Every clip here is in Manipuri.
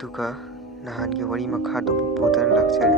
ꯑꯗꯨꯒ ꯅꯍꯥꯟꯒꯤ ꯋꯥꯔꯤ ꯃꯈꯥꯗꯣ ꯄꯨꯗꯨꯅ ꯂꯥꯛꯆꯔꯦ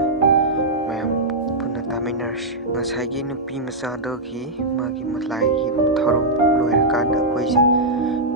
ꯃꯌꯥꯝ ꯄꯨꯟꯅ ꯇꯥꯃꯤꯟꯅꯔꯁꯤ ꯉꯁꯥꯏꯒꯤ ꯅꯨꯄꯤ ꯃꯆꯥꯗꯨꯒꯤ ꯃꯥꯒꯤ ꯂꯥꯏꯒꯤ ꯊꯧꯔꯝ ꯂꯣꯏꯔꯀꯥꯟꯗ ꯑꯩꯈꯣꯏꯁꯦ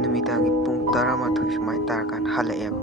ꯅꯨꯃꯤꯗꯥꯡꯒꯤ ꯄꯨꯡ 12 ꯁꯨꯃꯥꯏꯅ ꯇꯥꯔꯀꯥꯟꯗ ꯍꯜꯂꯛꯑꯦꯕ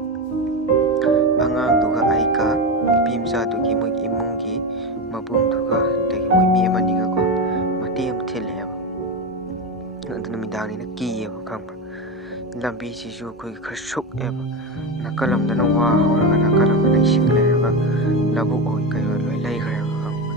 ꯑꯉꯥꯡꯗꯨꯒ ꯑꯩꯒ ꯅꯨꯄꯤ ꯃꯆꯥꯗꯨꯒꯤ ꯃꯣꯏꯒꯤ ꯏꯃꯨꯡꯒꯤ ꯃꯕꯨꯡꯗꯨꯒ ꯑꯗꯒꯤ ꯃꯣꯏ ꯃꯤ ꯑꯃꯅꯤꯒꯀꯣ ꯃꯇꯦꯛ ꯑꯃ ꯊꯤꯜꯂꯛꯑꯦꯕ ꯑꯗꯨ ꯅꯨꯃꯤꯗꯥꯡꯅꯤꯅ ꯀꯤꯌꯦꯕ ꯈꯪꯕ꯭ꯔꯥ ꯂꯝꯕꯤꯁꯤꯁꯨ ꯑꯩꯈꯣꯏꯒꯤ ꯈꯔ ꯁꯨꯛꯑꯦꯕ ꯅꯥꯀꯜ ꯑꯃꯗꯅ ꯋꯥ ꯍꯧꯔꯒ ꯅꯥꯀꯜ ꯑꯃꯗꯅ ꯏꯁꯤꯡ ꯂꯩꯔꯒ ꯂꯧꯕꯨꯛ ꯑꯣꯏ ꯀꯩ ꯑꯣꯏ ꯂꯣꯏ ꯂꯩꯈ꯭ꯔꯦꯕ ꯈꯪꯕ꯭ꯔꯥ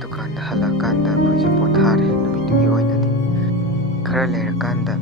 ꯗꯨꯀꯥꯟꯗ ꯍꯜꯂꯛꯑꯀꯥꯟꯗ ꯑꯩꯈꯣꯏꯁꯦ ꯄꯣꯊꯥꯔꯦ ꯅꯨꯃꯤꯠꯇꯨꯒꯤ ꯑꯣꯏꯅꯗꯤ ꯈꯔ ꯂꯩꯔꯀꯥꯟꯗ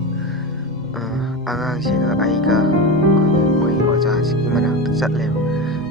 ꯑꯉꯥꯡꯁꯤꯒ ꯑꯩꯒ ꯑꯩꯈꯣꯏꯒꯤ ꯃꯣꯏ ꯑꯣꯖꯥꯁꯤꯒꯤ ꯃꯅꯥꯛꯇ ꯆꯠꯂꯦꯕ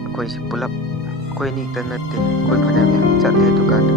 ꯑꯩꯈꯣꯏꯁꯦ ꯄꯨꯂꯞ ꯑꯩꯈꯣꯏ ꯑꯅꯤꯛꯇ ꯅꯠꯇꯦ ꯑꯩꯈꯣꯏ ꯐꯅꯌꯥꯝ ꯌꯥꯝ ꯆꯠꯂꯦ ꯑꯗꯨꯀꯥꯟꯗ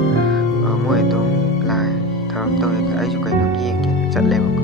ꯃꯣꯏ ꯑꯗꯨꯝ ꯂꯥꯏ ꯊꯧꯔꯝ ꯇꯧꯋꯦ ꯑꯩꯁꯨ ꯀꯩꯅꯣꯝ ꯌꯦꯡꯒꯦꯅ ꯆꯠꯂꯦꯕꯀꯣ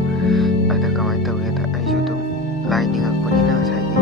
ꯑꯗ ꯀꯃꯥꯏꯅ ꯇꯧꯒꯦꯗ ꯑꯩꯁꯨ ꯑꯗꯨꯝ ꯂꯥꯏ ꯅꯤꯡꯉꯛꯄꯅꯤꯅ ꯉꯁꯥꯏꯒꯤ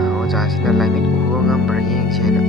ꯑꯣꯖꯥꯁꯤꯅ ꯂꯥꯏꯃꯤꯠ ꯎꯕ ꯉꯝꯕ꯭ꯔꯥ ꯌꯦꯡꯁꯦꯅ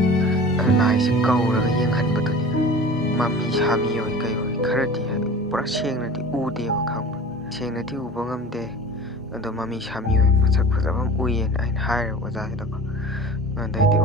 ꯂꯥꯏꯁꯦ ꯀꯧꯔꯒ ꯌꯦꯡꯍꯟꯕꯗꯨꯅꯤꯗ ꯃꯃꯤ ꯁꯥꯃꯤ ꯑꯣꯏ ꯀꯩ ꯑꯣꯏ ꯈꯔꯗꯤ ꯄꯨꯔꯥ ꯁꯦꯡꯅꯗꯤ ꯎꯗꯦꯕ ꯈꯪꯕ꯭ꯔꯥ ꯁꯦꯡꯅꯗꯤ ꯎꯕ ꯉꯝꯗꯦ ꯑꯗꯣ ꯃꯃꯤ ꯁꯥꯃꯤ ꯑꯣꯏ ꯃꯁꯛ ꯐꯖꯕ ꯑꯃ ꯎꯏꯌꯦꯅ ꯑꯩꯅ ꯍꯥꯏꯔꯦꯕ ꯑꯣꯖꯥꯁꯤꯗꯀꯣ ꯑꯗꯩꯗꯤ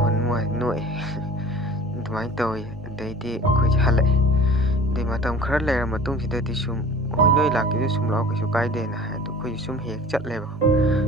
ꯅꯣꯛꯑꯦ ꯑꯗꯨꯃꯥꯏꯅ ꯇꯧꯋꯤ ꯑꯗꯩꯗꯤ ꯑꯩꯈꯣꯏꯁꯦ ꯍꯜꯂꯛꯑꯦ ꯑꯗꯩ ꯃꯇꯝ ꯈꯔ ꯂꯩꯔ ꯃꯇꯨꯡꯁꯤꯗꯗꯤ ꯁꯨꯝ ꯍꯣꯏ ꯅꯣꯏ ꯂꯥꯛꯀꯦꯗꯤ ꯁꯨꯝ ꯂꯥꯛꯑꯣ ꯀꯩꯁꯨ ꯀꯥꯏꯗꯦꯅ ꯍꯥꯏ ꯑꯗꯣ ꯑꯩꯈꯣꯏꯁꯦ ꯁꯨꯝ ꯍꯦꯛ ꯆꯠꯂꯦꯕ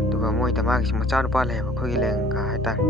ꯑꯗꯨꯒ ꯃꯣꯏꯗ ꯃꯥꯒꯤꯁꯨ ꯃꯆꯥꯅꯨꯄꯥ ꯂꯩꯌꯦꯕ ꯑꯩꯈꯣꯏꯒꯤ ꯂꯦꯡꯒꯥ ꯍꯥꯏꯇꯥꯔꯦ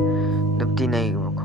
ꯑꯗꯨꯝ ꯇꯤꯟꯅꯩꯌꯦꯕꯀꯣ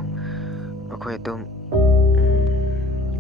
ꯑꯩꯈꯣꯏ ꯑꯗꯨꯝ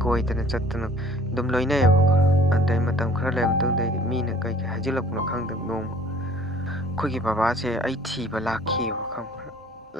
ꯀꯣꯏꯗꯅ ꯆꯠꯇꯅ ꯑꯗꯨꯝ ꯂꯣꯏꯅꯩꯌꯦꯕꯀꯣ ꯑꯗꯩ ꯃꯇꯝ ꯈꯔ ꯂꯩꯔ ꯃꯇꯨꯡꯗꯩꯗꯤ ꯃꯤꯅ ꯀꯩ ꯍꯥꯏꯖꯤꯜꯂꯛꯄꯅꯣ ꯈꯪꯗꯕ ꯅꯣꯡꯃ ꯑꯩꯈꯣꯏꯒꯤ ꯕꯕꯥꯁꯦ ꯑꯩ ꯊꯤꯕ ꯂꯥꯛꯈꯤꯑꯕ ꯈꯪꯕ꯭ꯔꯥ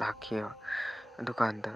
ꯂꯥꯛꯈꯤꯑꯕ ꯑꯗꯨꯀꯥꯟꯗ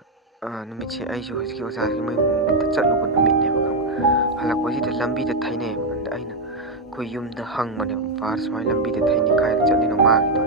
ꯅꯨꯃꯤꯠꯁꯦ ꯑꯩꯁꯨ ꯍꯧꯖꯤꯛꯀꯤ ꯑꯣꯖꯥꯒꯤ ꯃꯌꯨꯝꯗ ꯆꯠꯂꯨꯕ ꯅꯨꯃꯤꯠꯅꯦꯕ ꯈꯪꯕ꯭ꯔꯥ ꯍꯜꯂꯛꯄꯁꯤꯗ ꯂꯝꯕꯤꯗ ꯊꯩꯅꯩꯌꯦꯕ ꯑꯗ ꯑꯩꯅ ꯑꯩꯈꯣꯏ ꯌꯨꯝꯗ ꯍꯪꯕꯅꯦꯕ ꯕꯕꯥ ꯁꯨꯃꯥꯏꯅ ꯂꯝꯕꯤꯗ ꯊꯩꯅꯩ ꯀꯥꯏꯗ ꯆꯠꯂꯤꯅꯣ ꯃꯥꯒꯤꯗꯣ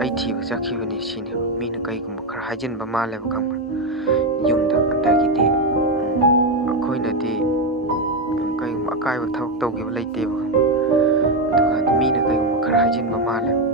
ꯑꯩ ꯊꯤꯕ ꯆꯠꯈꯤꯕꯅꯦ ꯁꯤꯅꯦꯕ ꯃꯤꯅ ꯀꯩꯒꯨꯝꯕ ꯈꯔ ꯍꯥꯏꯖꯤꯟꯕ ꯃꯥꯜꯂꯦꯕ ꯈꯪꯕ꯭ꯔꯥ ꯌꯨꯝꯗ ꯑꯗꯒꯤꯗꯤ ꯑꯩꯈꯣꯏꯅꯗꯤ ꯀꯩꯒꯨꯝꯕ ꯑꯀꯥꯏꯕ ꯊꯕꯛ ꯇꯧꯈꯤꯕ ꯂꯩꯇꯦꯕ ꯈꯪꯕ꯭ꯔꯥ ꯑꯗꯨꯀꯥꯟꯗ ꯃꯤꯅ ꯀꯩꯒꯨꯝꯕ ꯈꯔ ꯍꯥꯏꯖꯤꯟꯕ ꯃꯥꯜꯂꯦꯕ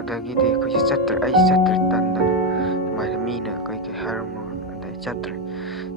ꯑꯗꯒꯤꯗꯤ ꯑꯩꯈꯣꯏꯁꯦ ꯑꯩꯁꯦ ꯆꯠꯇ꯭ꯔꯦ ꯇꯟꯗꯅ ꯁꯨꯃꯥꯏꯅ ꯃꯤꯅ ꯀꯩ ꯍꯥꯏꯔꯝꯃꯣ ꯑꯗꯩ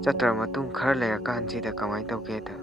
ꯆꯠꯇ꯭ꯔ ꯃꯇꯨꯡ ꯈꯔ ꯂꯩꯔꯀꯥꯟꯁꯤꯗ ꯀꯃꯥꯏꯅ ꯇꯧꯒꯦꯗ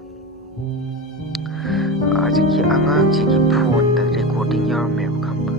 ꯍꯧꯖꯤꯛꯀꯤ ꯑꯉꯥꯡꯁꯤꯒꯤ ꯐꯣꯟꯗ ꯔꯦꯀꯣꯔꯗꯤꯡ ꯌꯥꯎꯔꯝꯃꯦꯕ ꯈꯪꯕ꯭ꯔꯥ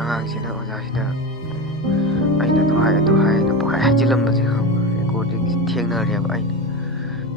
ꯑꯉꯥꯡꯁꯤꯅ ꯑꯣꯖꯥꯁꯤꯗ ꯑꯩꯅ ꯑꯗꯨ ꯍꯥꯏꯅ ꯄꯨꯡꯍꯥꯏ ꯍꯥꯏꯖꯤꯜꯂꯝꯕꯁꯦ ꯈꯪꯕ꯭ꯔꯥ ꯔꯦꯀꯣꯔꯗꯤꯡꯁꯤ ꯊꯦꯡꯅꯔꯦꯕ ꯑꯩꯅ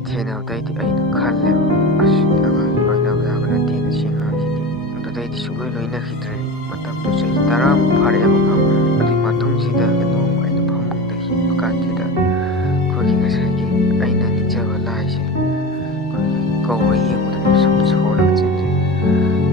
ꯊꯦꯡꯅꯕꯗꯩꯗꯤ ꯑꯩꯅ ꯈꯜꯂꯦꯕ ꯑꯁ ꯑꯉꯥꯡ ꯂꯣꯏꯅꯕ ꯌꯥꯕ ꯅꯠꯇꯦ ꯉꯁꯤ ꯑꯉꯥꯡꯁꯤꯗꯤ ꯑꯗꯨꯗꯩꯗꯤ ꯁꯨꯡꯂꯣꯏ ꯂꯣꯏꯅꯈꯤꯗ꯭ꯔꯦ ꯃꯇꯝꯗꯨ ꯆꯍꯤ 10ꯃꯨꯛ ꯐꯥꯔꯛꯑꯦꯕ ꯈꯪꯕ꯭ꯔꯥ ꯑꯗꯨꯒꯤ ꯃꯇꯨꯡꯁꯤꯗ ꯅꯣꯡꯃ ꯑꯩꯅ ꯐꯃꯨꯡꯗ ꯍꯤꯞꯄ ꯀꯥꯟꯁꯤꯗ ꯑꯩꯈꯣꯏꯒꯤ ꯉꯁꯥꯏꯒꯤ ꯑꯩꯅ ꯅꯤꯡꯖꯕ ꯂꯥꯏꯁꯦ ꯑꯩꯈꯣꯏꯒꯤ ꯀꯧꯔ ꯌꯦꯡꯕꯗꯅꯦ ꯁꯨꯝ ꯁꯣꯜꯂꯒ ꯆꯤꯟꯁꯦ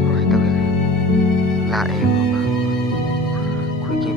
ꯀꯃꯥꯏꯅ ꯇꯧꯒꯦꯗ ꯂꯥꯛꯑꯦꯕ ꯈꯪꯕ꯭ꯔꯥ ꯑꯩꯈꯣꯏꯒꯤ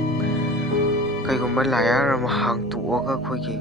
ꯀꯩꯒꯨꯝꯕ ꯂꯥꯏꯌꯥꯔ ꯑꯃ ꯍꯥꯡꯇꯣꯛꯑꯒ ꯑꯩꯈꯣꯏꯒꯤ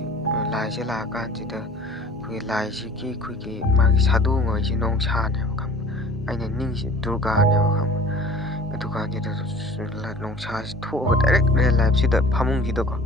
ꯂꯥꯏꯁꯦ ꯂꯥꯛꯑꯀꯥꯟꯁꯤꯗ ꯑꯩꯈꯣꯏꯒꯤ ꯂꯥꯏꯁꯤꯒꯤ ꯑꯩꯈꯣꯏꯒꯤ ꯃꯥꯒꯤ ꯁꯥꯗꯣꯡꯉꯩꯁꯤ ꯅꯣꯡꯁꯥꯅꯦꯕ ꯈꯪꯕ꯭ꯔꯥ ꯑꯩꯅ ꯅꯤꯡꯁꯤ ꯗꯨꯔꯒꯥꯅꯦꯕ ꯈꯪꯕ꯭ꯔꯥ ꯑꯗꯨꯀꯥꯟꯁꯤꯗ ꯅꯣꯡꯁꯥꯁꯤ ꯊꯣꯛꯑꯒ ꯗꯥꯏꯔꯦꯛ ꯔꯤꯌꯦꯜ ꯂꯥꯏꯐꯁꯤꯗ ꯐꯃꯨꯡꯁꯤꯗꯀꯣ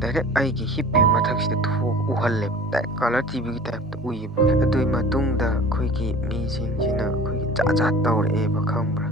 ꯗꯥꯏꯔꯦꯛ ꯑꯩꯒꯤ ꯍꯤꯞꯄꯤꯕ ꯃꯊꯛꯁꯤꯗ ꯊꯣꯛꯑꯒ ꯎꯍꯜꯂꯦꯕ ꯗꯥꯏꯔꯦꯛ ꯀꯂꯔ ꯇꯤꯚꯤꯒꯤ ꯇꯥꯏꯞꯇ ꯎꯏꯌꯦꯕ ꯑꯗꯨꯒꯤ ꯃꯇꯨꯡꯗ ꯑꯩꯈꯣꯏꯒꯤ ꯃꯤꯁꯤꯡꯁꯤꯅ ꯑꯩꯈꯣꯏꯒꯤ ꯖꯥꯠ ꯇꯧꯔꯛꯑꯦꯕ ꯈꯪꯕ꯭ꯔꯥ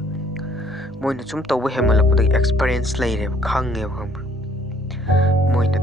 ꯃꯣꯏꯅ ꯁꯨꯝ ꯇꯧꯕ ꯍꯦꯟꯃꯜꯂꯛꯄꯗꯒꯤ ꯑꯦꯛꯁꯄꯔꯤꯌꯦꯟꯁ ꯂꯩꯔꯦꯕ ꯈꯪꯉꯦꯕ ꯈꯪꯕ꯭ꯔꯥ ꯃꯣꯏꯅ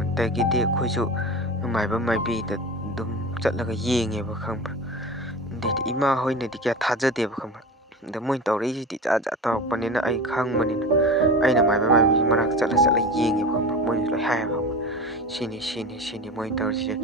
ꯑꯗꯒꯤꯗꯤ ꯑꯩꯈꯣꯏꯁꯨ ꯃꯥꯏꯕ ꯃꯥꯏꯕꯤꯗ ꯑꯗꯨꯝ ꯆꯠꯂꯒ ꯌꯦꯡꯉꯦꯕ ꯈꯪꯕ꯭ꯔꯥ ꯑꯗꯩꯗꯤ ꯏꯃꯥ ꯍꯣꯏꯅꯗꯤ ꯀꯌꯥ ꯊꯥꯖꯗꯦꯕ ꯈꯪꯕ꯭ꯔꯥ ꯑꯗ ꯃꯣꯏꯅ ꯇꯧꯔꯛꯏꯁꯤꯗꯤ ꯖꯥꯠ ꯇꯧꯔꯛꯄꯅꯤꯅ ꯑꯩ ꯈꯪꯕꯅꯤꯅ ꯑꯩꯅ ꯃꯥꯏꯕ ꯃꯥꯏꯕꯤꯒꯤ ꯃꯅꯥꯛꯇ ꯆꯠꯂ ꯌꯦꯡꯉꯦꯕ ꯈꯪꯕ꯭ꯔꯥ ꯃꯣꯏꯅꯁꯨ ꯂꯣꯏ ꯍꯥꯏꯌꯦꯕ ꯈꯪꯕ꯭ꯔꯥ ꯁꯤꯅꯤ ꯃꯣꯏꯅ ꯇꯧꯔꯤꯁꯦ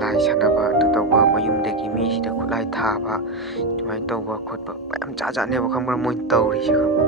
ꯂꯥꯏ ꯁꯥꯟꯅꯕ ꯑꯗꯨ ꯇꯧꯕ ꯃꯌꯨꯝꯗꯒꯤ ꯃꯤꯁꯤꯗ ꯈꯨꯠꯂꯥꯏ ꯊꯥꯕ ꯑꯗꯨꯃꯥꯏꯅ ꯇꯧꯕ ꯈꯣꯠꯄ ꯃꯌꯥꯝ ꯖꯥꯠꯅꯦꯕ ꯈꯪꯕ꯭ꯔꯥ ꯃꯣꯏꯅ ꯇꯧꯔꯤꯁꯦ ꯈꯪꯕ꯭ꯔꯥ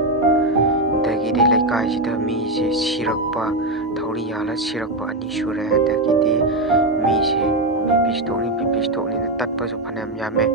ꯑꯗꯒꯤꯗꯤ ꯂꯩꯀꯥꯏꯁꯤꯗ ꯃꯤꯁꯦ ꯁꯤꯔꯛꯄ ꯊꯧꯔꯤ ꯌꯥꯜꯂ ꯁꯤꯔꯛꯄ 2 ꯁꯨꯔꯦ ꯑꯗꯒꯤꯗꯤ ꯃꯤꯁꯦ ꯄꯤꯄꯤ ꯏꯁꯇꯣꯛꯅꯤꯅ ꯇꯠꯄꯁꯨ ꯐꯅꯌꯥꯝ ꯌꯥꯝꯃꯦ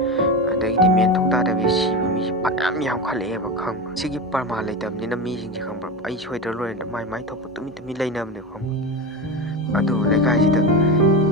ꯑꯗꯒꯤꯗꯤ ꯃꯦꯟꯊꯣꯛ ꯇꯥꯗꯕꯤ ꯁꯤꯕ ꯃꯤꯁꯦ ꯐꯅꯌꯥꯝ ꯌꯥꯝꯈꯠꯂꯛꯑꯦꯕ ꯈꯪꯕ꯭ꯔꯥ ꯁꯤꯒꯤ ꯄꯔꯃꯥꯟ ꯂꯩꯇꯕꯅꯤꯅ ꯃꯤꯁꯤꯡꯁꯦ ꯈꯪꯕ꯭ꯔꯥ ꯑꯩ ꯁꯣꯏꯗ꯭ꯔ ꯂꯣꯏꯔꯦꯅ ꯃꯥꯏ ꯊꯣꯛꯄ ꯇꯨꯃꯤꯟ ꯂꯩꯅꯕꯅꯦꯕ ꯈꯪꯕ꯭ꯔꯥ ꯑꯗꯨ ꯂꯩꯀꯥꯏꯁꯤꯗ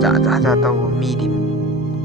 ꯖꯥꯠ ꯇꯧꯕ ꯃꯤꯗꯤ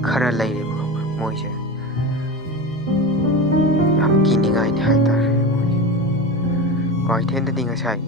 ꯈꯔ ꯂꯩꯔꯦꯕ ꯈꯪꯕ꯭ꯔꯥ ꯃꯣꯏꯁꯦ ꯌꯥꯝ ꯀꯤꯅꯤꯡꯉꯥꯏꯅꯤ ꯍꯥꯏꯇꯥꯔꯦ ꯃꯣꯏꯁꯦ ꯀ꯭ꯋꯥꯀꯩꯊꯦꯜꯗꯗꯤ ꯉꯁꯥꯏ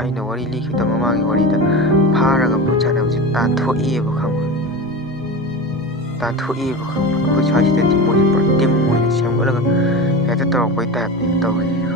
ꯑꯩꯅ ꯋꯥꯔꯤ ꯂꯤꯈꯤꯕꯗ ꯃꯃꯥꯡꯒꯤ ꯋꯥꯔꯤꯗ ꯐꯥꯔꯒ ꯚꯨꯠ ꯁꯥꯟꯅꯕꯁꯦ ꯇꯥꯟꯊꯣꯛꯑꯦꯕ ꯈꯪꯕ꯭ꯔꯥ ꯑꯩꯈꯣꯏ ꯁ꯭ꯋꯥꯏꯁꯤꯗꯗꯤ ꯃꯣꯏꯁꯦ ꯄꯨꯔꯥ ꯇꯤꯝ ꯑꯣꯏꯅ ꯁꯦꯝꯒꯠꯂꯒ ꯍꯦꯛꯇ ꯇꯧꯔꯛꯄꯩ ꯇꯥꯏꯞꯅꯦꯕ ꯇꯧꯔꯤꯁꯦ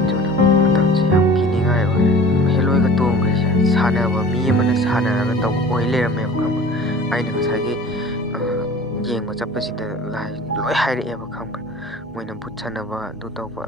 ꯑꯗꯨꯅ ꯃꯇꯝꯁꯦ ꯌꯥꯝ ꯀꯤꯅꯤꯡꯉꯥꯏ ꯑꯣꯏꯔꯦ ꯍꯦꯂꯣꯏꯒ ꯇꯣꯡꯈ꯭ꯔꯤꯁꯦ ꯁꯥꯟꯅꯕ ꯃꯤ ꯑꯃꯅ ꯁꯥꯟꯅꯔꯒ ꯇꯧꯕ ꯑꯣꯏ ꯂꯩꯔꯝꯃꯦꯕ ꯈꯪꯕ꯭ꯔꯥ ꯑꯩꯅ ꯉꯁꯥꯏꯒꯤ ꯌꯦꯡꯕ ꯆꯠꯄꯁꯤꯗ ꯂꯥꯏ ꯂꯣꯏ ꯍꯥꯏꯔꯛꯑꯦꯕ ꯈꯪꯕ꯭ꯔꯥ ꯃꯣꯏꯅ ꯚꯨꯠ ꯁꯥꯟꯅꯕ ꯑꯗꯨ ꯇꯧꯕ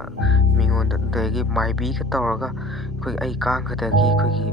ꯃꯤꯉꯣꯟꯗ ꯑꯗꯒꯤ ꯃꯥꯏꯕꯤꯒ ꯇꯧꯔꯒ ꯑꯩꯈꯣꯏ ꯑꯩ ꯀꯥꯡꯒꯗꯒꯤ ꯑꯩꯈꯣꯏꯒꯤ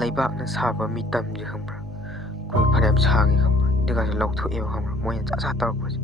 ꯂꯩꯕꯥꯛꯅ ꯁꯥꯕ ꯃꯤꯇꯝꯁꯦ ꯈꯪꯕ꯭ꯔꯥ ꯑꯩꯈꯣꯏ ꯐꯅꯌꯥꯝ ꯁꯥꯡꯉꯦ ꯈꯪꯕ꯭ꯔꯥ ꯑꯗꯨꯒꯁꯨ ꯂꯧꯊꯣꯛꯑꯦꯕ ꯈꯪꯕ꯭ꯔꯥ ꯃꯣꯏꯅ ꯆꯥ ꯇꯧꯔꯛꯄꯁꯦ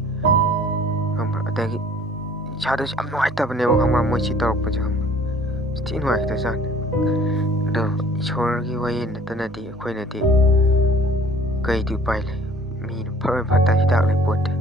ꯈꯪꯕ꯭ꯔꯥ ꯑꯗꯒꯤ ꯏꯁꯥꯗꯁꯨ ꯌꯥꯝ ꯅꯨꯡꯉꯥꯏꯇꯕꯅꯦꯕ ꯈꯪꯕ꯭ꯔꯥ ꯃꯣꯏ ꯁꯤ ꯇꯧꯔꯛꯄꯁꯦ ꯈꯪꯕ꯭ꯔꯥ ꯊꯤ ꯅꯨꯡꯉꯥꯏꯇꯖꯥꯠꯅꯤ ꯑꯗꯣ ꯏꯁꯣꯔꯒꯤ ꯋꯥꯌꯦꯜ ꯅꯠꯇꯅꯗꯤ ꯑꯩꯈꯣꯏꯅꯗꯤ ꯀꯩꯗꯤ ꯎꯄꯥꯏ ꯂꯩ ꯃꯤꯅ ꯐꯔꯣꯏ ꯐꯠꯇ ꯍꯤꯗꯥꯛ ꯂꯩꯄꯣꯠꯇꯦ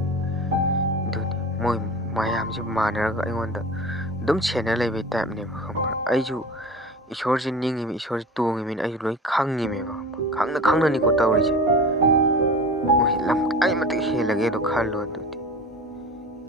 ꯑꯗꯨꯅꯤ ꯃꯣꯏ ꯃꯌꯥꯝꯁꯦ ꯃꯥꯟꯅꯔꯒ ꯑꯩꯉꯣꯟꯗ ꯑꯗꯨꯝ ꯁꯦꯟꯅ ꯂꯩꯕꯩ ꯇꯥꯏꯞꯅꯦꯕ ꯈꯪꯕ꯭ꯔꯥ ꯑꯩꯁꯨ ꯏꯁꯣꯔꯁꯤ ꯅꯤꯡꯉꯤꯃꯤ ꯏꯁꯣꯔꯁꯤ ꯇꯣꯡꯉꯤꯃꯤꯅ ꯑꯩꯁꯨ ꯂꯣꯏ ꯈꯪꯉꯤꯃꯦꯕ ꯈꯪꯅ ꯈꯪꯅꯅꯤꯀꯣ ꯇꯧꯔꯤꯁꯦ ꯃꯣꯏ ꯂꯝ ꯑꯩ ꯃꯇꯤꯛ ꯍꯦꯜꯂꯒꯦꯗꯣ ꯈꯜꯂꯣ ꯑꯗꯨꯗꯤ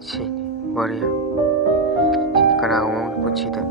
ꯁꯤꯅꯤ ꯋꯥꯔꯤ ꯁꯤꯗꯤ ꯀꯅꯥꯒꯨꯝꯕ ꯑꯃꯒꯤ ꯄꯨꯟꯁꯤꯗ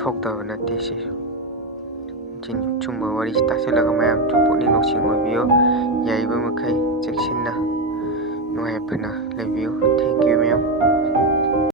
ꯊꯣꯛꯇꯕ ꯅꯠꯇꯦ ꯁꯤꯁꯨ ꯁꯨꯝꯕ ꯋꯥꯔꯤꯁꯤ ꯇꯥꯁꯤꯜꯂꯒ ꯃꯌꯥꯝꯁꯨ ꯄꯨꯛꯅꯤꯡ ꯂꯧꯁꯤꯡ ꯑꯣꯏꯕꯤꯌꯣ ꯌꯥꯔꯤꯕ ꯃꯈꯩ ꯆꯦꯛꯁꯤꯟꯅ ꯅꯨꯡꯉꯥꯏ ꯌꯥꯏꯐꯅ ꯂꯩꯕꯤꯌꯨ ꯊꯦꯡꯛ ꯌꯨ ꯃꯦꯝ